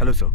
Hello sir.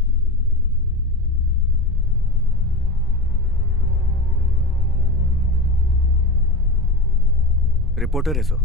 Reporter है sir.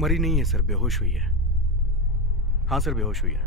मरी नहीं है सर, बेहोश हुई है। हाँ सर, बेहोश हुई है।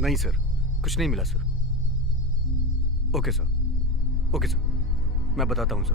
नहीं सर, कुछ नहीं मिला sir. Okay sir, okay sir, मैं बताता हूं सर।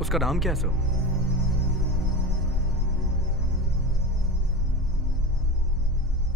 उसका नाम क्या है सर?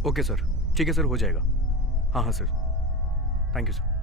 ओके सर, ठीक है सर, हो जाएगा। हाँ हाँ सर, थैंक यू सर।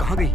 कहाँ गई?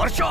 वर्षा!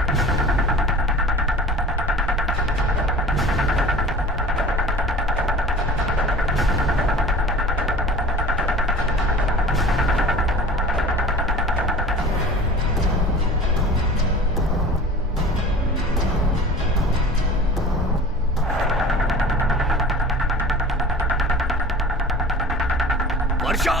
वर्षा!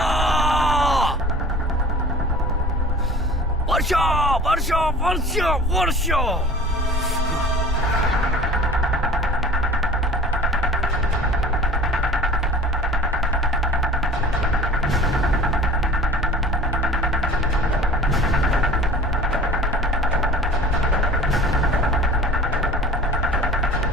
वर्षा! वर्षा! वर्षा! वर्षा!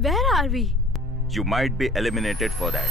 Where are we? You might be eliminated for that.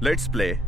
Let's play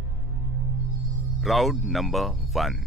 round number 1.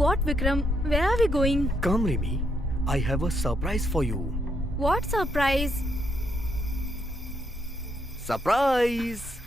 What, Vikram? Where are we going? Come, Remy. I have a surprise for you. What surprise? Surprise!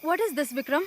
What is this, Vikram?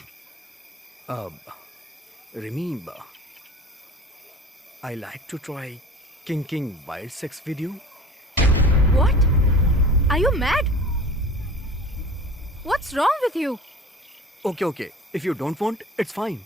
Remy, I like to try kinking wild sex with you. What? Are you mad? What's wrong with you? Okay. If you don't want, it's fine.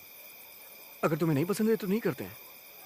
अगर तुम्हें नहीं पसंद है तो नहीं करते हैं.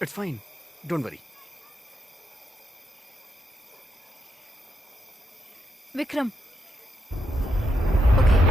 It's fine. Don't worry. Vikram. Okay.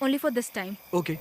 Only for this time. Okay.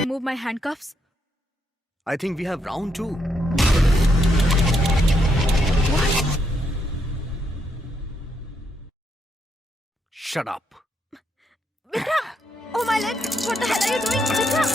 Remove my handcuffs. I think we have round 2. What? Shut up. Vikram! Oh my leg! What the hell are you doing? Vikram!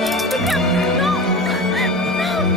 Please, Vikram! No!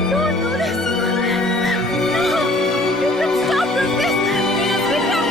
Don't do this! No! Vikram, stop doing this! Please, Vikram!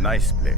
Nice play.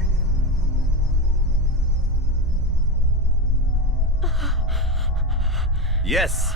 Yes.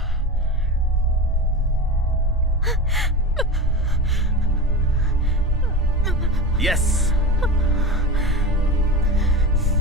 Yes.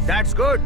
That's good.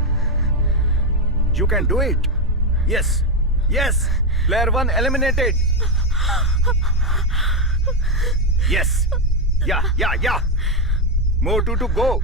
You can do it. Yes. Yes. Player 1 eliminated. Yes. Yeah. More 2 to go.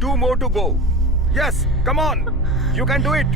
2 more to go. Yes, come on. You can do it.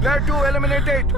Player 2 eliminated.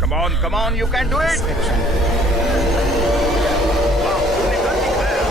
Come on, you can do it. Wow, तुमने कर दिखाया.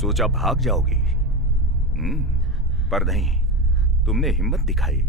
सोचा भाग जाओगी. पर नहीं, तुमने हिम्मत दिखाई.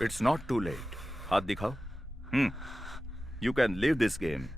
It's not too late. हाथ दिखाओ. You can leave this game.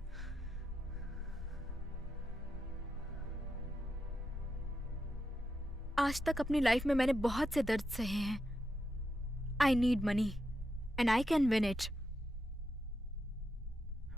आज तक अपनी लाइफ में मैंने बहुत से दर्द सहे हैं. I need money and I can win it.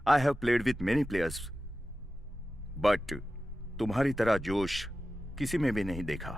I have played with many players, but तुम्हारी तरह जोश किसी में भी नहीं देखा.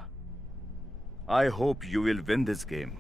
I hope you will win this game.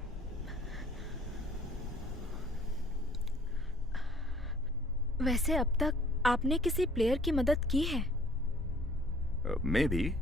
वैसे अब तक आपने किसी प्लेयर की मदद की है? Maybe.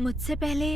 मुझसे पहले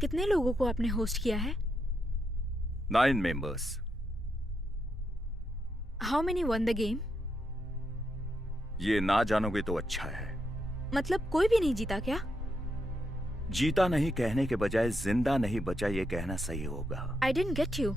कितने लोगों को आपने होस्ट किया है? 9 members. How many won the game? ये ना जानोगे तो अच्छा है. मतलब कोई भी नहीं जीता क्या? जीता नहीं कहने के बजाय जिंदा नहीं बचा ये कहना सही होगा. I didn't get you.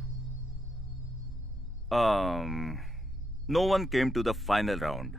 No one came to the final round.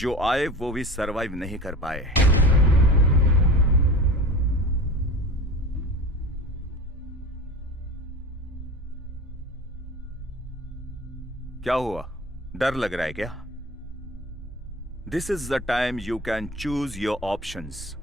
जो आए वो भी सरवाइव नहीं कर पाए. क्या हुआ? डर लग रहा है क्या? This is the time you can choose your options.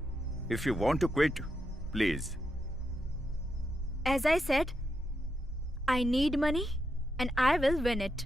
If you want to quit, please. As I said, I need money and I will win it.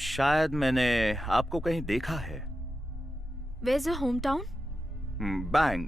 शायद मैंने आपको कहीं देखा है. Where's your hometown? Bang.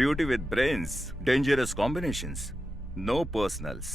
Beauty with brains. Dangerous combinations. No personals.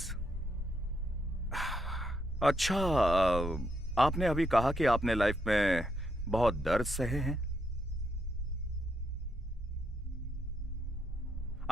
अच्छा, आपने अभी कहा कि आपने लाइफ में बहुत दर्द सहे हैं.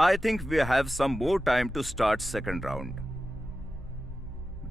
I think we have some more time to start second round.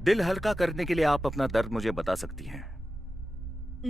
दिल हल्का करने के लिए आप अपना दर्द मुझे बता सकती हैं.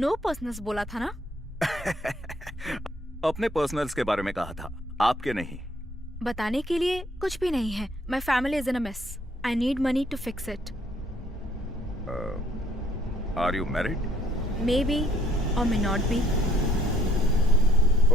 No personals बोला था ना? अपने पर्सनल्स के बारे में कहा था, आपके नहीं. बताने के लिए कुछ भी नहीं है. My family is in a mess. I need money to fix it. Are you married? Maybe or may not be.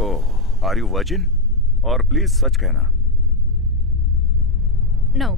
Oh, are you virgin? और प्लीज सच कहना. No.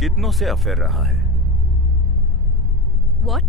कितनों से अफेयर रहा है? What?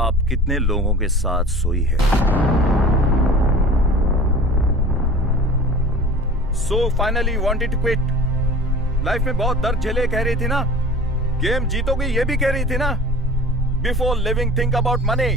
आप कितने लोगों के साथ सोई है? So finally you wanted to quit. Life में बहुत दर्द झेले कह रही थी ना? गेम जीतोगी ये भी कह रही थी ना? Before living, think about money.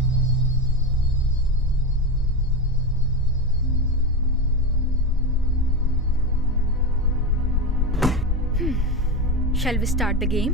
Shall we start the game?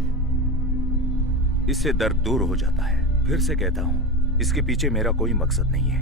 इससे दर्द दूर हो जाता है. फिर से कहता हूं, इसके पीछे मेरा कोई मकसद नहीं है.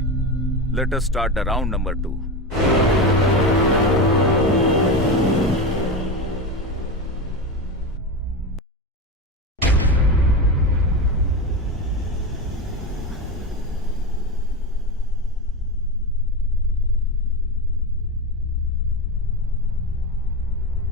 Let us start the round number 2.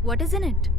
What is in it?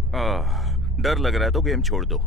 डर लग रहा है तो गेम छोड़ दो.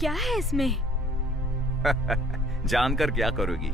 क्या है इसमें? जानकर क्या करोगी?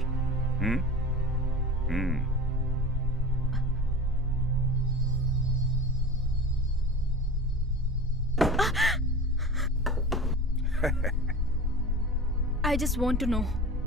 I just want to know.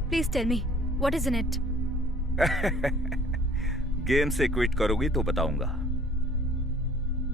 Please tell me, what is in it? Game से क्विट करोगी तो बताऊंगा.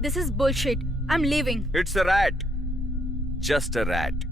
This is bullshit. I'm leaving. It's a rat. Just a rat.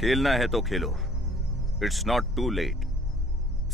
खेलना है तो खेलो. It's not too late.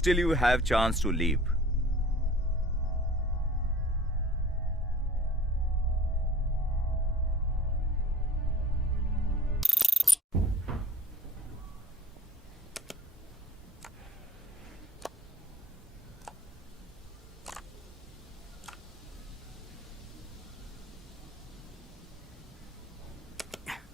Still you have chance to leave.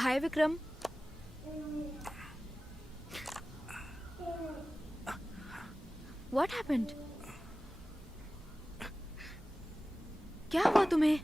Hi, Vikram. What happened? क्या हुआ तुम्हें?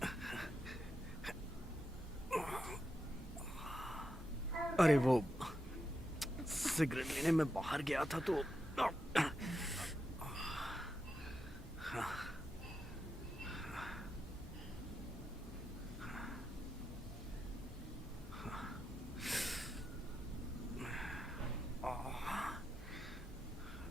अरे वो सिगरेट लेने में बाहर गया था तो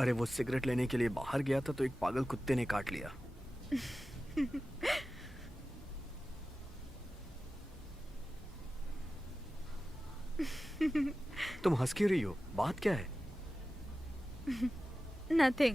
अरे वो सिगरेट लेने के लिए बाहर गया था तो एक पागल कुत्ते ने काट लिया. तुम हंस क्यों रही हो? बात क्या है? Nothing.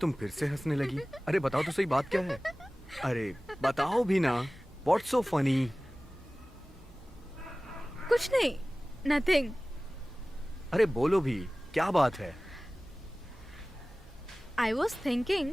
तुम फिर से हंसने लगी. अरे बताओ तो सही, बात क्या है? अरे बताओ भी ना. What's so funny? कुछ नहीं. Nothing. अरे बोलो भी, क्या बात है? I was thinking.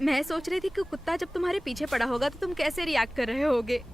मैं सोच रही थी कि कुत्ता जब तुम्हारे पीछे पड़ा होगा तो तुम कैसे रिएक्ट कर रहे होगे.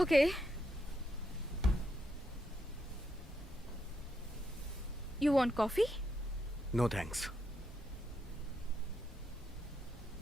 Okay. You want coffee? No thanks.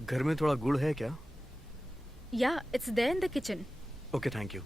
घर में थोड़ा गुड़ है क्या? Yeah, it's there in the kitchen. Okay, thank you.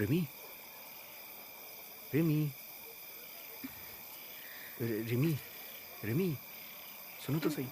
Rimi, Remy, Remy, Rimi, सुनो तो सही.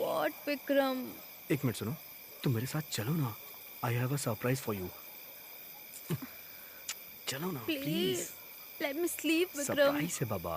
What, Vikram? एक मिनट सुनो. तुम मेरे साथ चलो ना. I have a surprise for you. चलो ना Please. Please. Let me sleep, Vikram. Surprise है बाबा.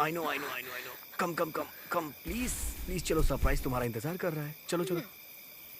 I know I know I know I know. Come come come come please please. चलो, सरप्राइज तुम्हारा इंतजार कर रहा है. चलो चलो.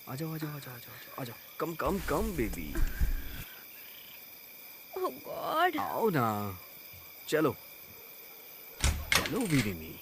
आ जाओ आ जाओ आ जाओ आ जाओ आ जाओ. Come come come baby. Oh God. आओ ना. चलो चलो वीरिमी.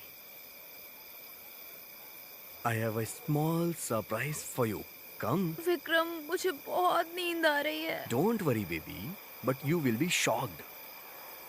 I have a small surprise for you. Come. Vikram, मुझे बहुत नींद आ रही है. Don't worry baby, but you will be shocked.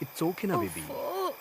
It's okay ना बेबी. ओफो.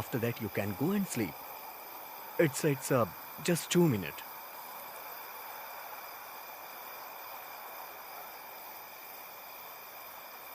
After that you can go and sleep. It's just 2 minutes.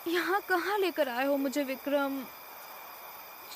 यहाँ कहाँ लेकर आए हो मुझे, Vikram?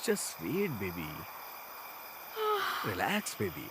Just wait, baby. Relax, baby.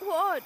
What?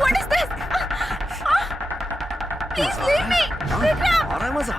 What is this? Please leave me, Vikram. आ रहा है मजा.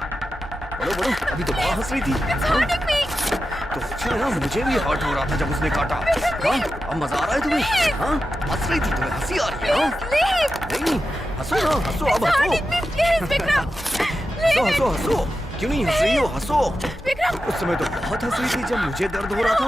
बड़ो बड़ो, अभी तो बहुत हंस रही थी. It's hurting me. तो अच्छा है ना, मुझे भी हर्ट हो रहा था जब उसने काटा. हाँ, अब मजा आ रहा है तुम्हें? हाँ, हंस रही थी, तुम्हें हंसी आ रही है? हाँ? Please leave. नहीं, हंसो ना, हंसो, अब It's हंसो. hurting me. Please, Vikram. हंसो Leave हंसो it. हंसो. क्यों नहीं हंस रही हो? हंसो. Vikram. उस समय तो बहुत हंस रही थी जब मुझे दर्द हो रहा था.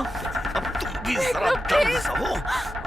अब तुम भी जरा दर्द सहो.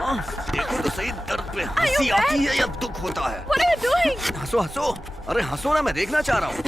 हाँ, देखो तो सही, दर्द पे हंसी आती है या दुख होता है? What are you doing? हंसो हंसो. अरे हंसो ना, मैं देखना चाह रहा हूँ.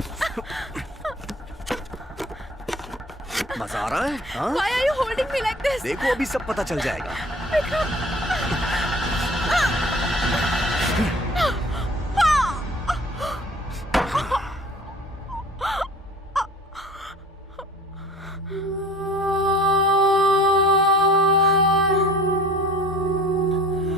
मजा आ रहा है? हाँ? Why are you holding me like this? देखो, अभी सब पता चल जाएगा.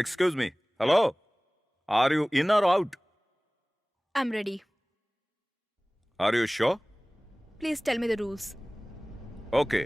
Excuse me. Hello? Are you in or out? I'm ready. Are you sure? Please tell me the rules. Okay.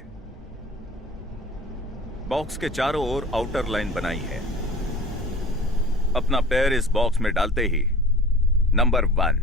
Box के चारों ओर आउटर लाइन बनाई है. अपना पैर इस बॉक्स में डालते ही number 1,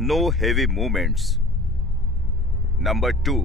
no heavy movements. Number 2,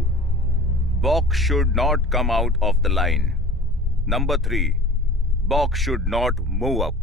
box should not come out of the line. Number 3, box should not move up.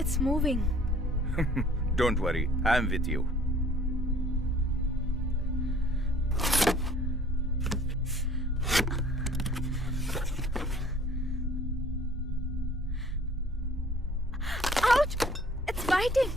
It's moving. Don't worry, I am with you. Ouch! It's biting.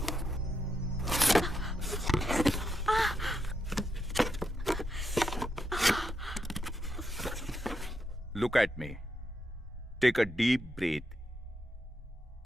Look at me. Take a deep breath.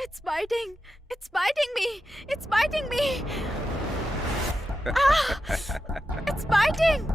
It's biting. It's biting me. It's biting me. It's biting.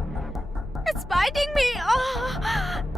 It's biting me.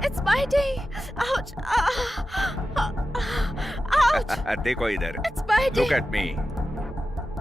It's biting. Ouch. Ouch. देखो इधर. It's biting. Look at me.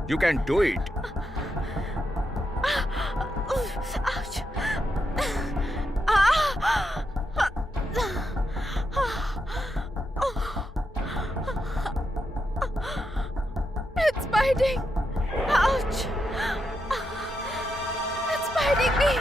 You can do it. Ouch. biting. Ouch. It's biting me.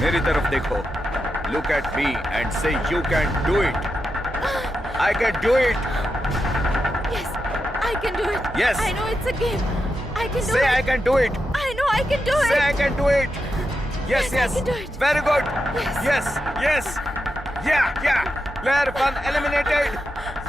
मेरी तरफ देखो. Look at me and say you can do it. I can do it. Yes, I can do it. Yes. I know it's a game. I can do Say it. I can do it. I know I can do it. Say I can do it. Yes, Yes, I yes. can do it. Very good. Yes. Yes, yes. Yeah, yeah. Player 1 eliminated.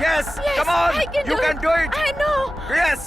Yes. Yes, Come on. I can You do can it. do it. I know. Yes.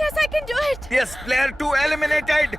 Yes, I can do it. Yes. Player 2 eliminated.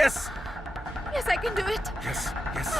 Yes. Yes, I can do it. Yes. Yes.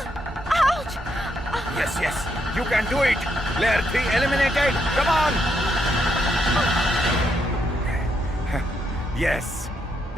Ouch. Yes, yes. You can do it. Player 3 eliminated. Come on. Yes.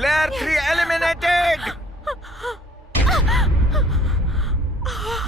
Player 3 eliminated.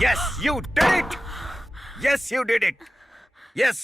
Yes, you did it. Yes, you did it. Yes.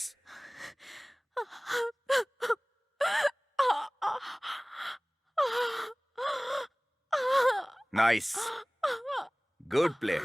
Nice. Good play.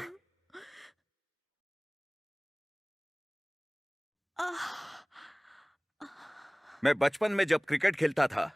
मैं बचपन में जब cricket खेलता था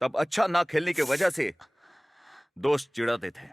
तब अच्छा ना खेलने की वजह से दोस्त चिढ़ाते थे.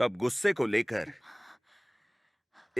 तब गुस्से को लेकर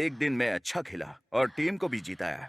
एक दिन मैं अच्छा खेला और टीम को भी जिताया.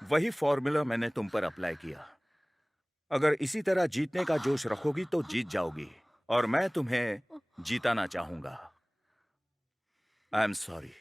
वही फॉर्मूला मैंने तुम पर अप्लाई किया. अगर इसी तरह जीतने का जोश रखोगी तो जीत जाओगी और मैं तुम्हें जीताना चाहूंगा. I am sorry.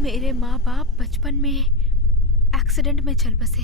मेरे माँ बाप बचपन में एक्सीडेंट में चल बसे.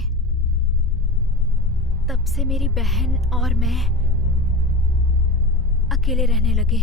तब से मेरी बहन और मैं अकेले रहने लगे.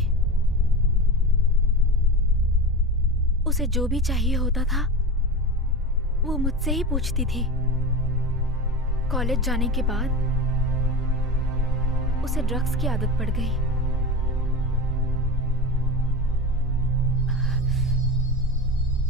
उसे जो भी चाहिए होता था वो मुझसे ही पूछती थी. कॉलेज जाने के बाद उसे ड्रग्स की आदत पड़ गई.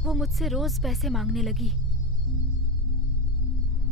वो मुझसे रोज पैसे मांगने लगी.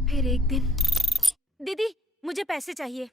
फिर एक दिन, दीदी मुझे पैसे चाहिए.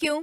क्यों?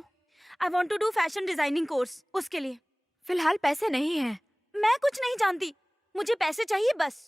I want to do fashion designing course. उसके लिए फिलहाल पैसे नहीं हैं. मैं कुछ नहीं जानती. मुझे पैसे चाहिए बस.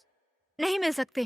नहीं मिल सकते.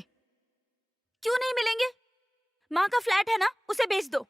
क्यों नहीं मिलेंगे? माँ का फ्लैट है ना, उसे बेच दो.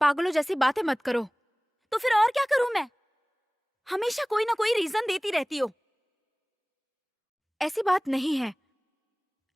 पागलों जैसी बातें मत करो. तो फिर और क्या करूं मैं? हमेशा कोई ना कोई रीजन देती रहती हो. ऐसी बात नहीं है.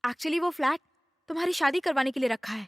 एक्चुअली वो फ्लैट तुम्हारी शादी करवाने के लिए रखा है.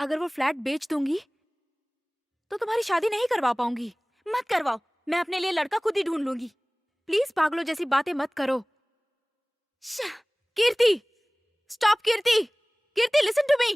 अगर वो फ्लैट बेच दूंगी तो तुम्हारी शादी नहीं करवा पाऊंगी. मत करवाओ. मैं अपने लिए लड़का खुद ही ढूंढ लूंगी. प्लीज पागलों जैसी बातें मत करो. श्श, Kirti, stop. Kirti, Kirti, listen to me.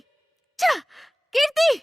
Kirti.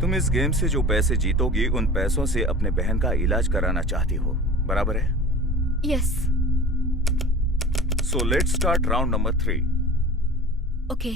तुम इस गेम से जो पैसे जीतोगी उन पैसों से अपने बहन का इलाज कराना चाहती हो, बराबर है? Yes. So let's start round number 3. Okay.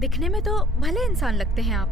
दिखने में तो भले इंसान लगते हैं आप,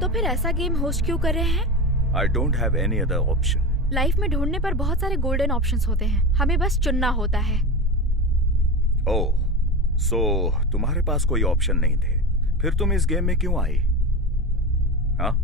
तो फिर ऐसा गेम होस्ट क्यों कर रहे हैं? I don't have any other option. Life में ढूंढने पर बहुत सारे गोल्डन ऑप्शंस होते हैं. हमें बस चुनना होता है. ओह, सो तुम्हारे पास कोई ऑप्शन नहीं थे. फिर तुम इस गेम में क्यों आई? हाँ?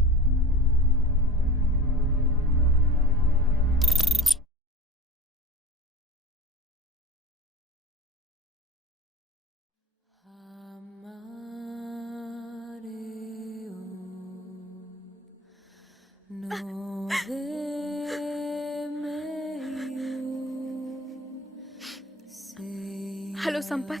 Hello Sampat.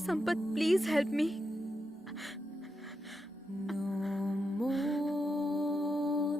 Sampat, please help me.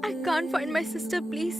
I can't find my sister. Please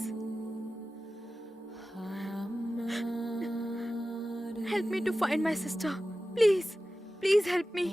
Help me to find my sister. Please. Please help me.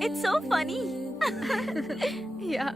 It's so funny. Yeah.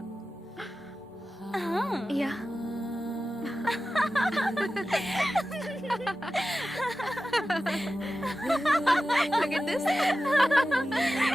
हाँ. Yeah. Look at this.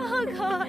Oh God.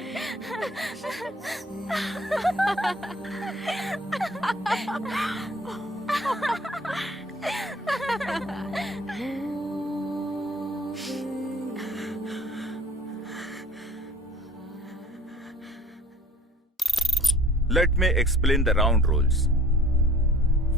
Let me explain the round rules.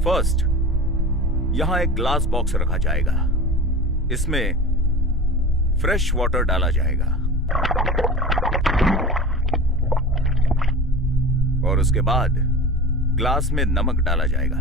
First, यहां एक glass box रखा जाएगा. इसमें fresh water डाला जाएगा और उसके बाद ग्लास में नमक डाला जाएगा.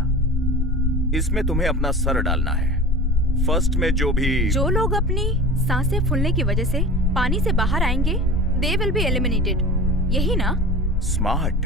इसमें तुम्हें अपना सर डालना है. फर्स्ट में जो लोग अपनी सांसें फूलने की वजह से पानी से बाहर आएंगे, they will be eliminated. यही ना? स्मार्ट.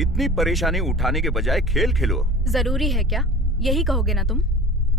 इतनी परेशानी उठाने के बजाय खेल खेलो. जरूरी है क्या? यही कहोगे ना तुम?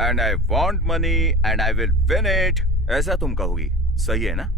And I want money and I will win it. ऐसा तुम कहोगी. सही है ना?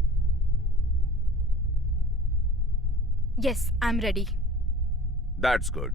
Yes, I'm ready. That's good.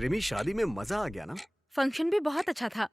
Rimi, शादी में मजा आ गया ना? फंक्शन भी बहुत अच्छा था.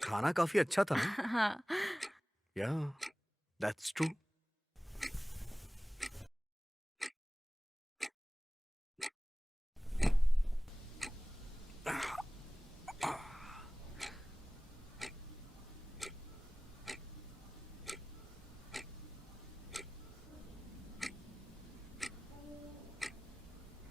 खाना काफी अच्छा था ना? हाँ. या, दैट्स ट्रू.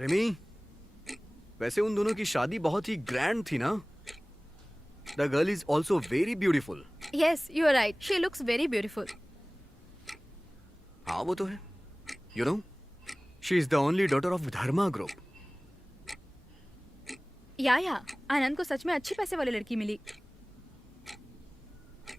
रिमी, वैसे उन दोनों की शादी बहुत ही ग्रैंड थी ना? The girl is also very beautiful. Yes, you are right. She looks very beautiful. हाँ, वो तो है. You know, she is the only daughter of Dharma group. या आनंद को सच में अच्छी पैसे वाली लड़की मिली.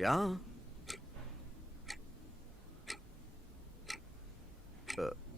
या,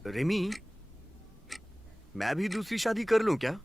रिमी, मैं भी दूसरी शादी कर लूं क्या?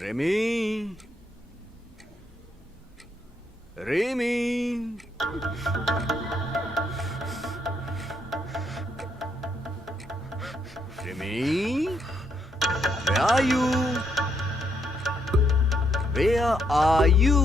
Remy. Remy. Remy. Where are you? Where are you?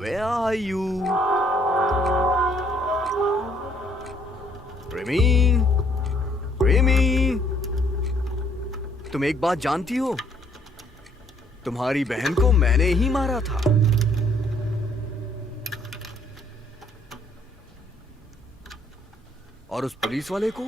Where are you? Remy. Remy, तुम एक बात जानती हो? तुम्हारी बहन को मैंने ही मारा था. और उस पुलिस वाले को,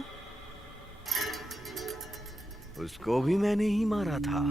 उसको भी मैंने ही मारा था.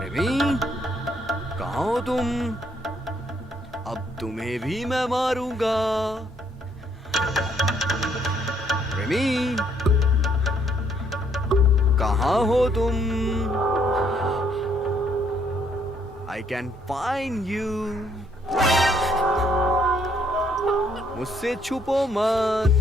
रेमी, कहाँ हो तुम? अब तुम्हें भी मैं मारूंगा. रेमी, कहाँ हो तुम? I can find you. मुझसे छुपो मत.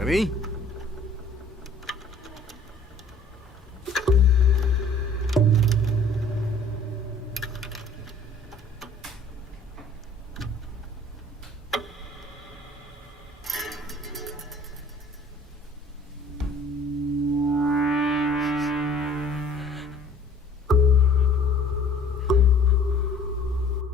रेमी,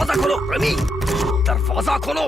दरवाजा खोलो रिमी, दरवाजा खोलो।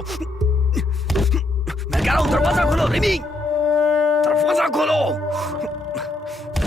मैं कह रहा हूँ दरवाजा खोलो रिमी, दरवाजा खोलो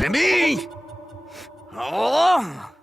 रिमी। ओह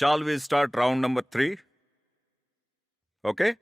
Shall we start round number 3? Okay?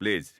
Please.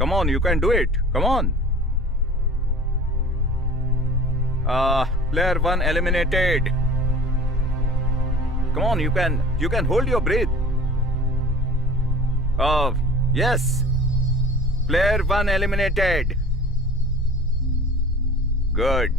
Come on, you can do it. Come on. Player 1 eliminated. Come on, you can hold your breath. Yes. Player 1 eliminated. Good.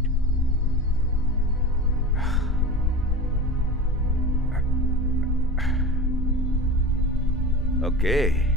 Okay.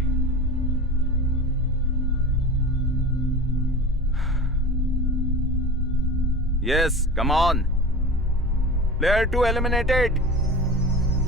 Yes, come on. Player 2 eliminated.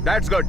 That's good.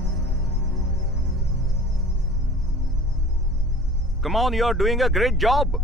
Come on, you're doing a great job.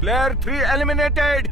Player 3 eliminated.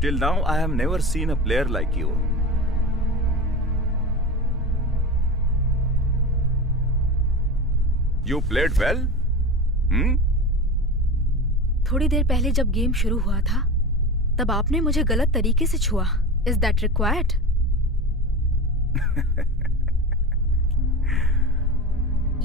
Till now, I have never seen a player like you. You played well? थोड़ी देर पहले जब game शुरू हुआ था, तब आपने मुझे गलत तरीके से छुआ. Is that required?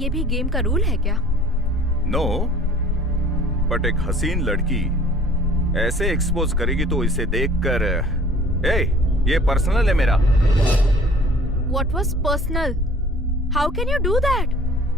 ये भी गेम का रूल है क्या? No, but एक हसीन लड़की ऐसे एक्सपोज करेगी तो इसे देखकर ये पर्सनल है मेरा. What was personal? How can you do that?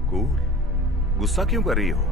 Cool. गुस्सा क्यों कर रही हो?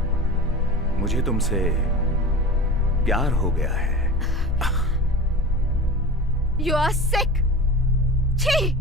मुझे तुमसे प्यार हो गया है. You are sick. छी!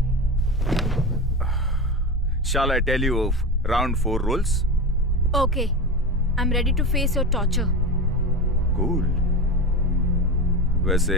Shall I tell you round 4 rules? Okay, I'm ready to face your torture. Cool. वैसे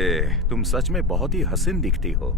तुम सच में बहुत ही हसीन दिखती हो।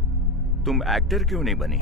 तुम एक्टर क्यों नहीं बनी?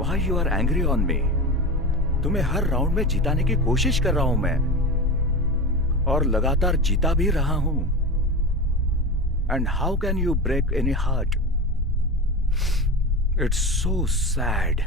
Why you are angry on me? तुम्हें हर राउंड में जिताने की कोशिश कर रहा हूं मैं, और लगातार जीता भी रहा हूं। And how can you break any heart? It's so sad.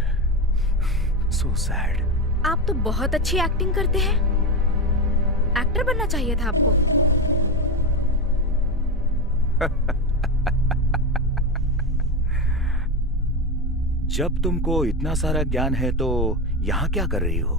So sad. आप तो बहुत अच्छी एक्टिंग करते हैं। एक्टर बनना चाहिए था आपको। जब तुमको इतना सारा ज्ञान है तो यहां क्या कर रही हो?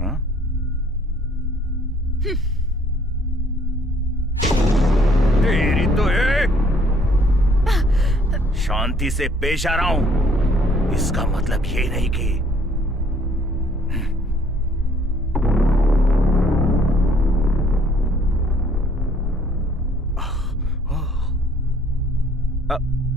हाँ? तेरी तो है। शांति से पेश आ रहा हूं, इसका मतलब ये नहीं कि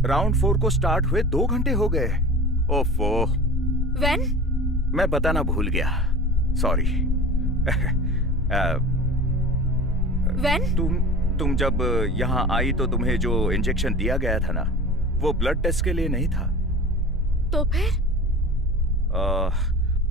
राउंड 4 को स्टार्ट हुए 2 घंटे हो गए। ओफो, When? मैं बताना भूल गया, सॉरी। When? तुम जब यहाँ आई तो तुम्हें जो इंजेक्शन दिया गया था ना, वो ब्लड टेस्ट के लिए नहीं था। तो फिर?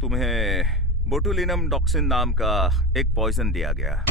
तुम्हें बोटुलिनम टॉक्सिन नाम का एक पॉइजन दिया गया।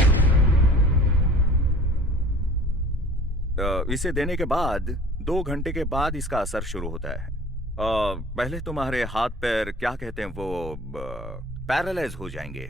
इसे देने के बाद 2 घंटे के बाद इसका असर शुरू होता है। पहले तुम्हारे हाथ पैर, क्या कहते हैं वो, पैरालाइज हो जाएंगे।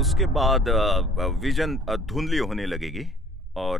उसके बाद विजन धुंधली होने लगेगी, और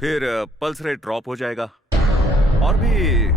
फिर पल्स रेट ड्रॉप हो जाएगा, और भी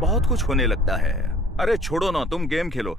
बहुत कुछ होने लगता है। अरे छोड़ो ना, तुम गेम खेलो।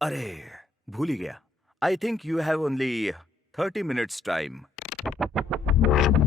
अरे भूल ही गया। I think you have only 30 minutes time.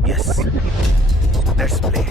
Yes. Let's play.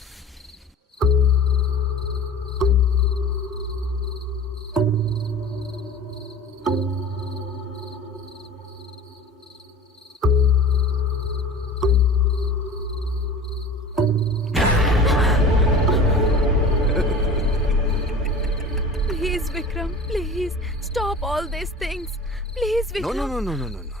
Vikram, please stop all these things. Please, no Vikram. No no no no no no,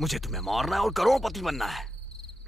मुझे तुम्हें मारना है और करोड़पति बनना है।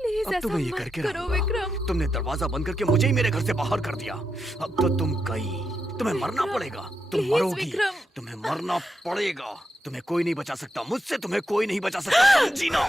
Please अब ऐसा तुम्हें ये मत करके करो रहूंगा। विक्रम। तुमने दरवाजा बंद करके मुझे ही मेरे घर से बाहर कर दिया। अब तो तुम गई, तुम्हें मरना विक्रम, पड़ेगा। तुम please, मरोगी, विक्रम। तुम्हें मरना पड़ेगा। तुम्हें कोई नहीं बचा सकता, मुझसे तुम्हें कोई नहीं बचा सकता, समझी ना?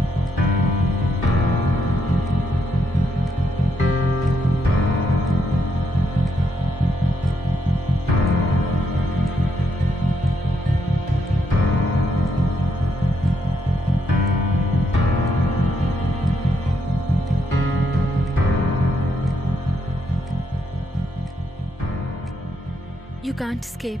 You can't escape.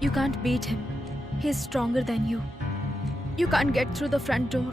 You can't beat him. He's stronger than you. You can't get through the front door.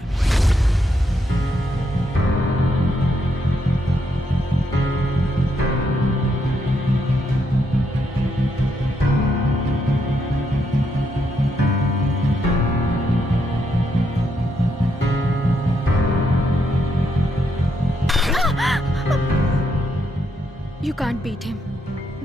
You can't beat him.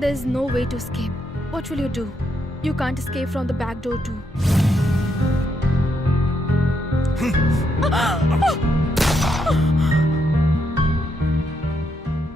There's no way to escape. What will you do? You can't escape from the back door too.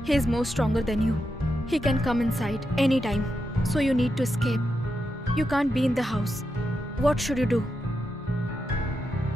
He's more stronger than you. He can come inside anytime. So you need to escape. You can't be in the house. What should you do?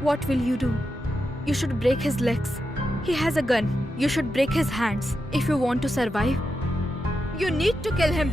What will you do? You should break his legs. He has a gun. You should break his hands. If you want to survive, you need to kill him.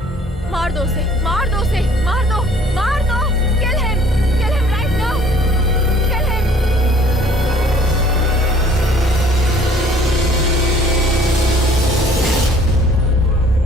मार दो उसे, मार दो उसे, मार दो, मार दो. Kill him right now. Kill him.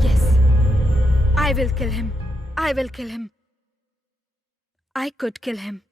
Yes, I will kill him. I will kill him. I could kill him.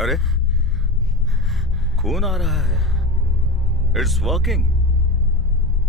अरे खून आ रहा है. It's working.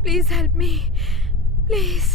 Please help me. Please.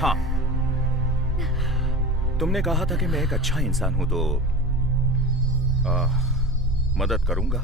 हाँ, तुमने कहा था कि मैं एक अच्छा इंसान हूं तो मदद करूंगा.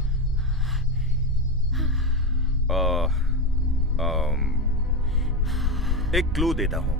एक क्लू देता हूं.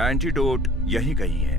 एंटीडोट यहीं कहीं है.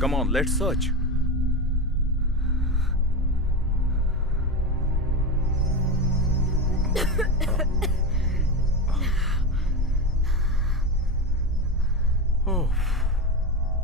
Come on, let's search.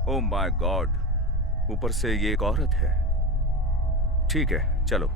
Oh my God, ऊपर से ये एक औरत है. ठीक है, चलो.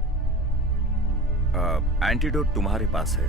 एंटीडोट तुम्हारे पास है.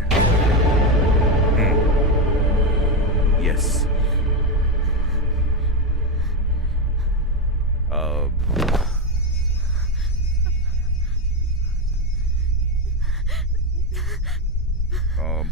यस.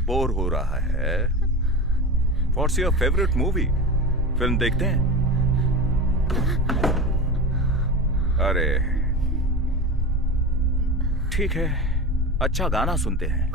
बोर हो रहा है. What's your favourite movie? Film देखते हैं? अरे ठीक है, अच्छा गाना सुनते हैं.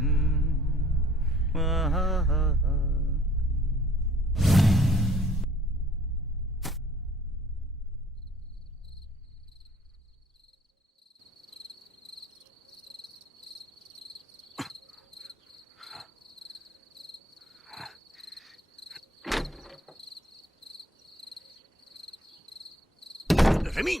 Remy,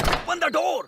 open the door.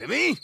Remy.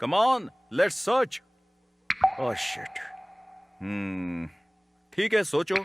Come on, let's search. Oh shit. ठीक है, सोचो।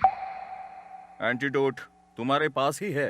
एंटीडोट तुम्हारे पास ही है।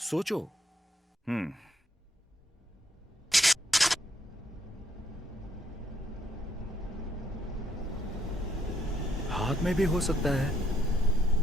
सोचो। हाथ में भी हो सकता है,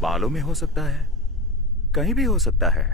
बालों में हो सकता है, कहीं भी हो सकता है।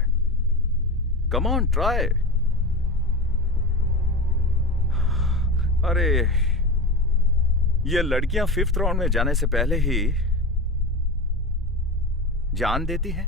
Come on, try. अरे, ये लड़कियां 5th राउंड में जाने से पहले ही जान देती हैं।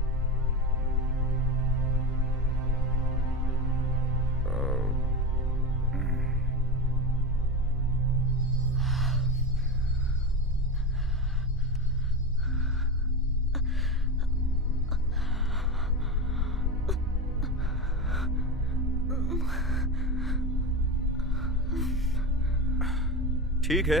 ठीक है,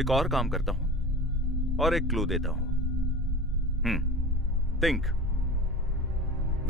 एक और काम करता हूं और एक क्लू देता हूं। Think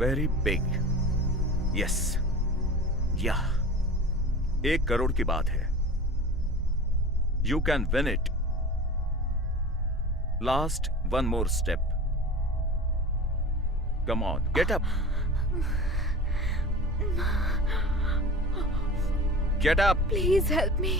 very big. यस, या 1 करोड़ की बात है। You can win it. Last 1 more step. Come on, get up. Get up! Please help me.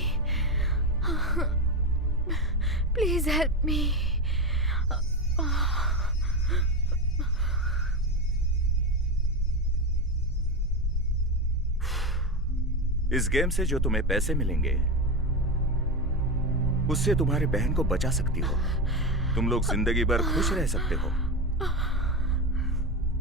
Please help me. इस गेम से जो तुम्हें पैसे मिलेंगे, उससे तुम्हारे बहन को बचा सकती हो। तुम लोग जिंदगी भर खुश रह सकते हो।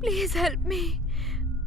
Please help me.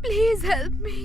Please help me.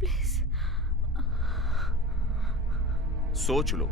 Please. सोच लो।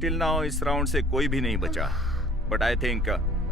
टिल नाउ इस राउंड से कोई भी नहीं बचा, but I think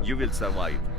you will survive.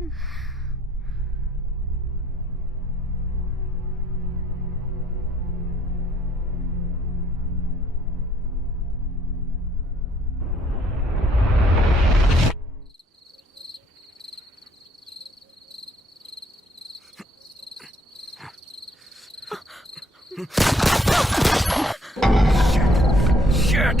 Shit!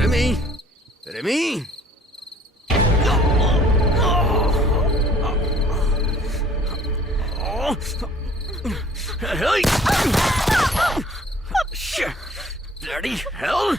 Remy! Remy! Hey! Shit! Bloody hell!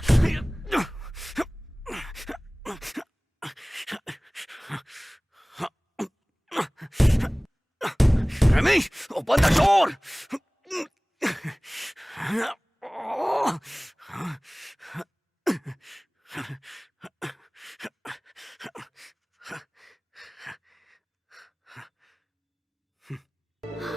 Remy, open the door!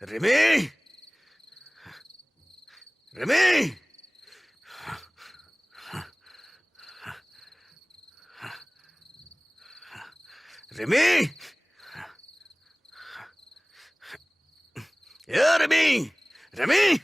Remy, Remy, Remy, ए रिमी, रिमी,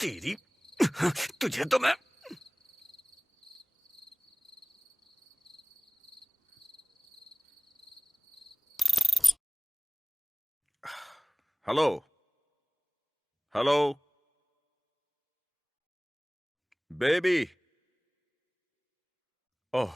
तेरी, तुझे तो मैं hello, hello, baby. Oh,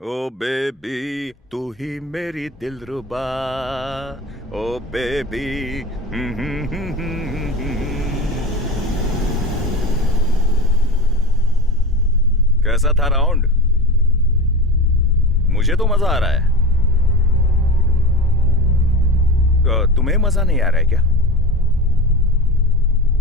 oh baby, तू ही मेरी दिलरुबा। ओ बेबी। कैसा था राउंड? मुझे तो मजा आ रहा है। तुम्हें मजा नहीं आ रहा है क्या?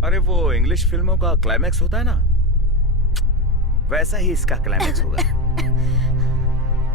अरे वो इंग्लिश फिल्मों का क्लाइमैक्स होता है ना, वैसा ही इसका क्लाइमैक्स होगा।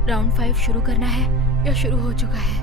राउंड 5 शुरू करना है या शुरू हो चुका है?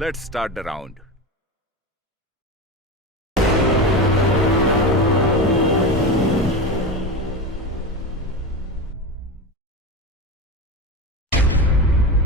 Let's start the round.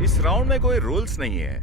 इस राउंड में कोई रूल्स नहीं है,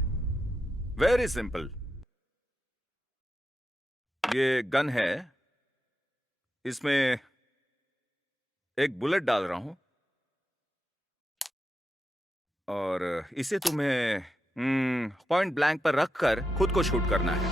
वेरी सिंपल। ये गन है, इसमें एक बुलेट डाल रहा हूं और इसे तुम्हें पॉइंट ब्लैंक पर रखकर खुद को शूट करना है।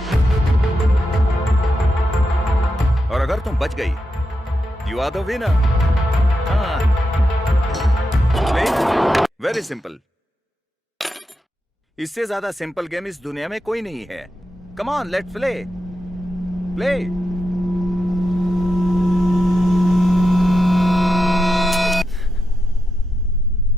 और अगर तुम बच गई, you are the winner. Very simple. इससे ज्यादा सिंपल गेम इस दुनिया में कोई नहीं है। Come on, let's play, play.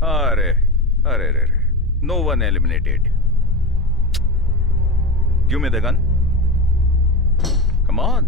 अरे अरे अरे, no one eliminated. Give me the gun, come on.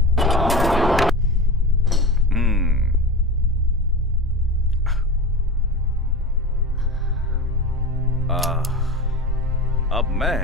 अब मैं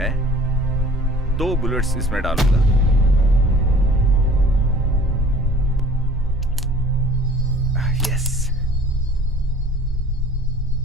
2 बुलेट्स इसमें डालूंगा। Yes,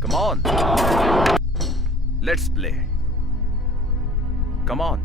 come on, let's play. Come on,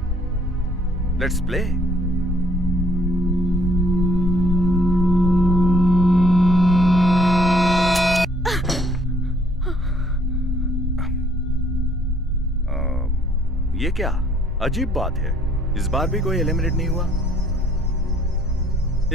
let's play. ये क्या अजीब बात है, इस बार भी कोई एलिमिनेट नहीं हुआ।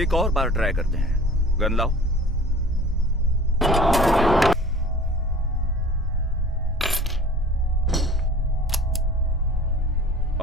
एक और बार ट्राई करते हैं। गन लाओ।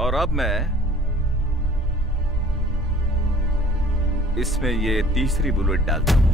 और अब मैं इसमें ये तीसरी बुलेट डालता हूं।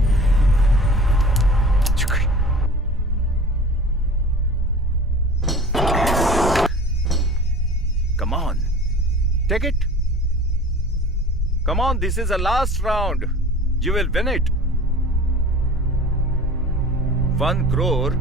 Come on, take it. Come on, this is the last round. You will win it. 1 crore.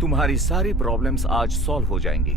तुम्हारी सारी प्रॉब्लम्स आज सॉल्व हो जाएंगी।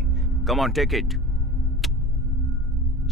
Come on, take it.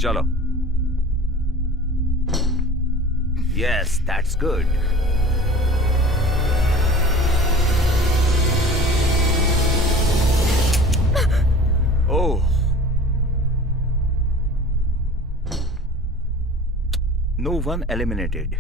चलो। Yes, that's good. Oh. No one eliminated.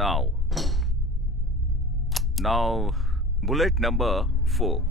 Now, bullet number 4.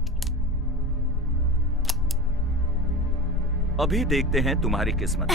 अभी देखते हैं तुम्हारी किस्मत।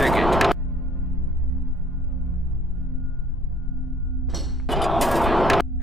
Take it.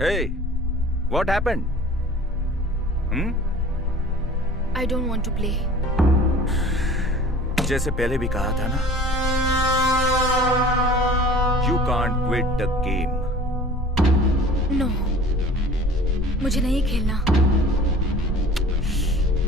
Hey, what happened? I don't want to play. जैसे पहले भी कहा था ना, You can't quit the game. No. मुझे नहीं खेलना.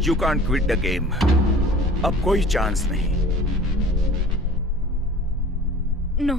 You can't quit the game. अब कोई चांस नहीं. No.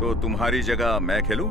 तो तुम्हारी जगह मैं खेलूं?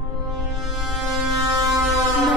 No.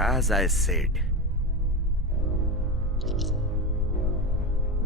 As I said,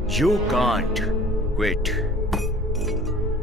you can't quit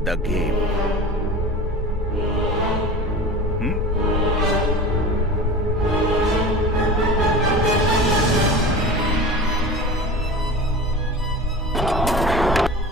the game.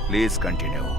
Please continue.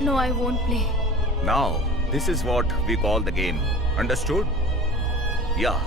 No, I won't play. Now, this is what we call the game. Understood? Yeah.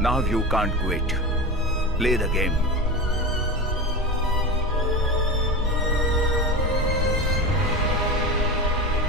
Now you can't quit. Play the game.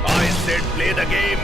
I said play the game.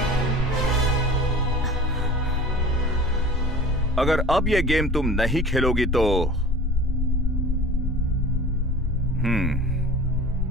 अगर अब ये game तुम नहीं खेलोगी तो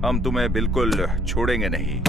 हम तुम्हें बिल्कुल छोड़ेंगे नहीं.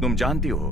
तुम जानती हो.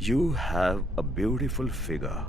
You have a beautiful figure.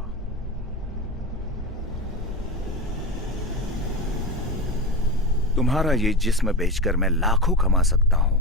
तुम्हारा ये जिस्म बेचकर मैं लाखों कमा सकता हूं.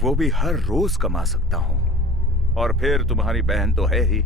वो भी हर रोज कमा सकता हूं. और फिर तुम्हारी बहन तो है ही,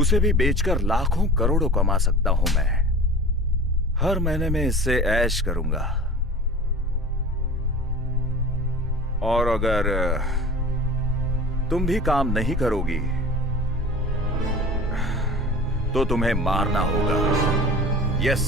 उसे भी बेचकर लाखों करोड़ों कमा सकता हूं मैं. हर महीने में इससे ऐश करूंगा. और अगर तुम भी काम नहीं करोगी तो तुम्हें मारना होगा. यस.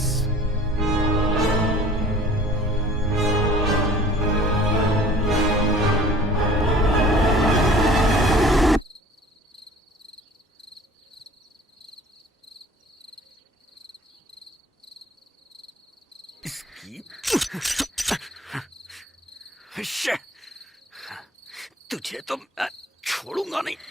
तुझे तो मैं छोड़ूंगा नहीं.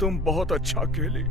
तुम बहुत अच्छा खेली.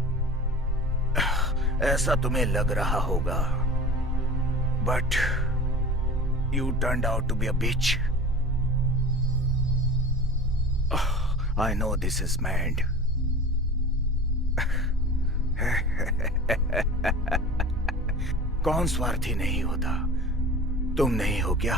ऐसा तुम्हें लग रहा होगा, but you turned out to be a bitch. I know this is mad. कौन स्वार्थी नहीं होता? तुम नहीं हो क्या?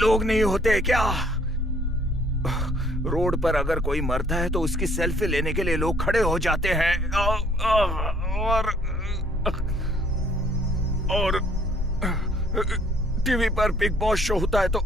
लोग नहीं होते क्या? रोड पर अगर कोई मरता है तो उसकी सेल्फी लेने के लिए लोग खड़े हो जाते हैं. और टीवी पर बिग बॉस शो होता है तो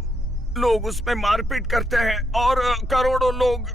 लोग उसमें मारपीट करते हैं और करोड़ों लोग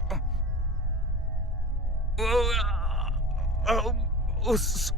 उस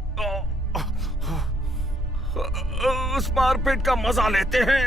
मारपीट का मजा लेते हैं.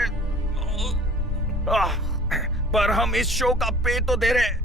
पर हम इस शो का पे तो दे रहे.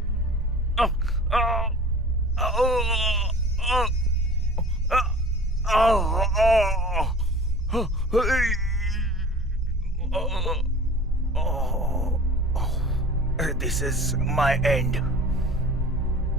This is my end.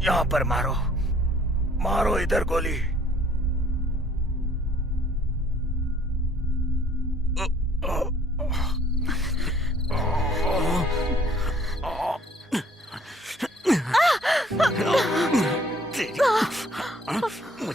यहाँ पर मारो, मारो इधर गोली.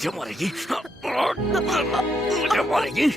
मुझे मारेगी, मुझे मारेगी।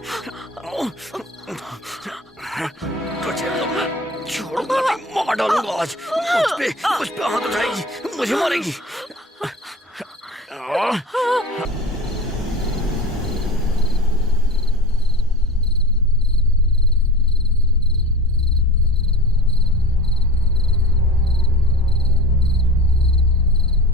तुझे तो मैं छोड़ूंगा नहीं, मार डालूंगा आज। मुझ पे हाथ उठाएगी, मुझे मारेगी।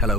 हेलो।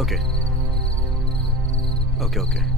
Okay okay okay.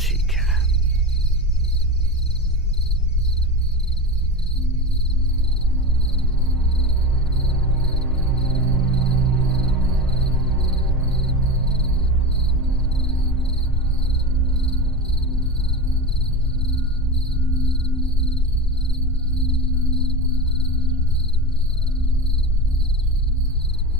ठीक है।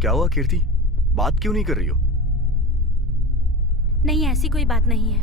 क्या हुआ कीर्ति, बात क्यों नहीं कर रही हो? नहीं, ऐसी कोई बात नहीं है।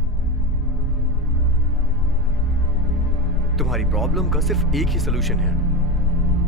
तुम्हारी प्रॉब्लम का सिर्फ एक ही सलूशन है।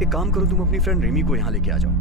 एक काम करो, तुम अपनी फ्रेंड रिमी को यहाँ लेके आ जाओ।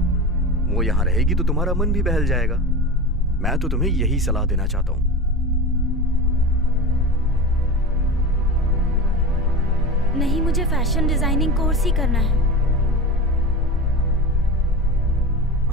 वो यहाँ रहेगी तो तुम्हारा मन भी बहल जाएगा। मैं तो तुम्हें यही सलाह देना चाहता हूँ। नहीं, मुझे फैशन डिजाइनिंग कोर्स ही करना है।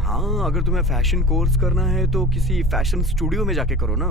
हाँ, अगर तुम्हें फैशन कोर्स करना है तो किसी फैशन स्टूडियो में जाके करो ना।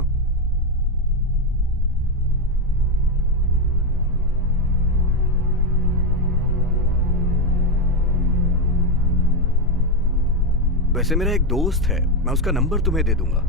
वैसे मेरा एक दोस्त है, मैं उसका नंबर तुम्हें दे दूंगा।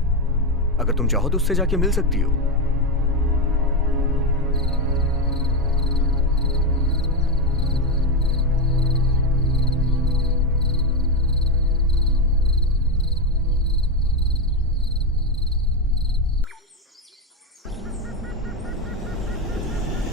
अगर तुम चाहो तो उससे जाके मिल सकती हो।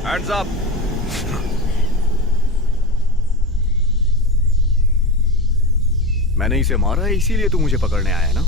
Hands up! मैंने इसे मारा है, इसीलिए तू मुझे पकड़ने आया है ना?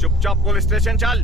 चुपचाप पुलिस स्टेशन चल।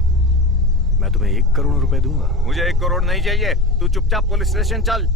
मैं तुम्हें 1 करोड़ रुपए दूंगा। मुझे 1 करोड़ नहीं चाहिए, तू चुपचाप पुलिस स्टेशन चल।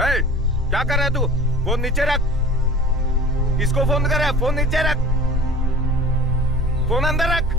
हे, क्या कर रहा है तू? फोन नीचे रख। किसको फोन कर रहा है? फोन नीचे रख, फोन अंदर रख।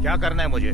क्या करना है मुझे?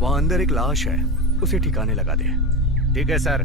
वहां अंदर एक लाश है, उसे ठिकाने लगा दे। ठीक है सर।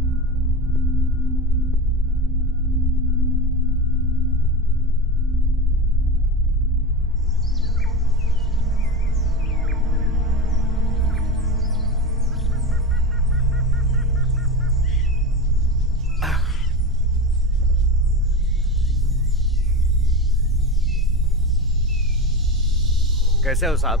कैसे हो साहब?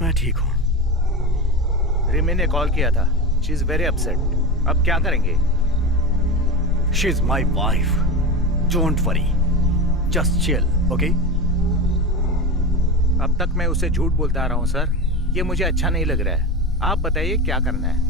मैं ठीक हूँ। रिमी ने कॉल किया था। She is very upset. अब क्या करेंगे? She is my wife. Don't worry, just chill, okay? अब तक मैं उसे झूठ बोलता आ रहा हूँ सर। ये मुझे अच्छा नहीं लग रहा है। आप बताइए क्या करना है?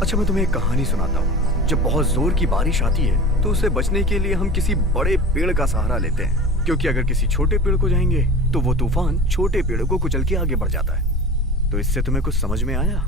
अच्छा, मैं तुम्हें एक कहानी सुनाता हूँ। जब बहुत जोर की बारिश आती है तो उससे बचने के लिए हम किसी बड़े पेड़ का सहारा लेते हैं, क्योंकि अगर किसी छोटे पेड़ को जाएंगे तो वो तूफान छोटे पेड़ को कुचल के आगे बढ़ जाता है। तो इससे तुम्हें कुछ समझ में आया?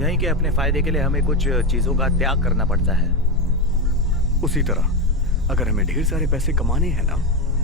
यही कि अपने फायदे के लिए हमें कुछ चीजों का त्याग करना पड़ता है। उसी तरह अगर हमें ढेर सारे पैसे कमाने हैं ना,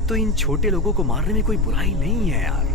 तो इन छोटे लोगों को मारने में कोई बुराई नहीं है यार।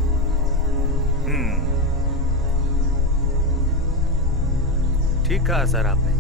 ठीक कहा सर आपने।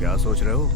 क्या सोच रहे हो?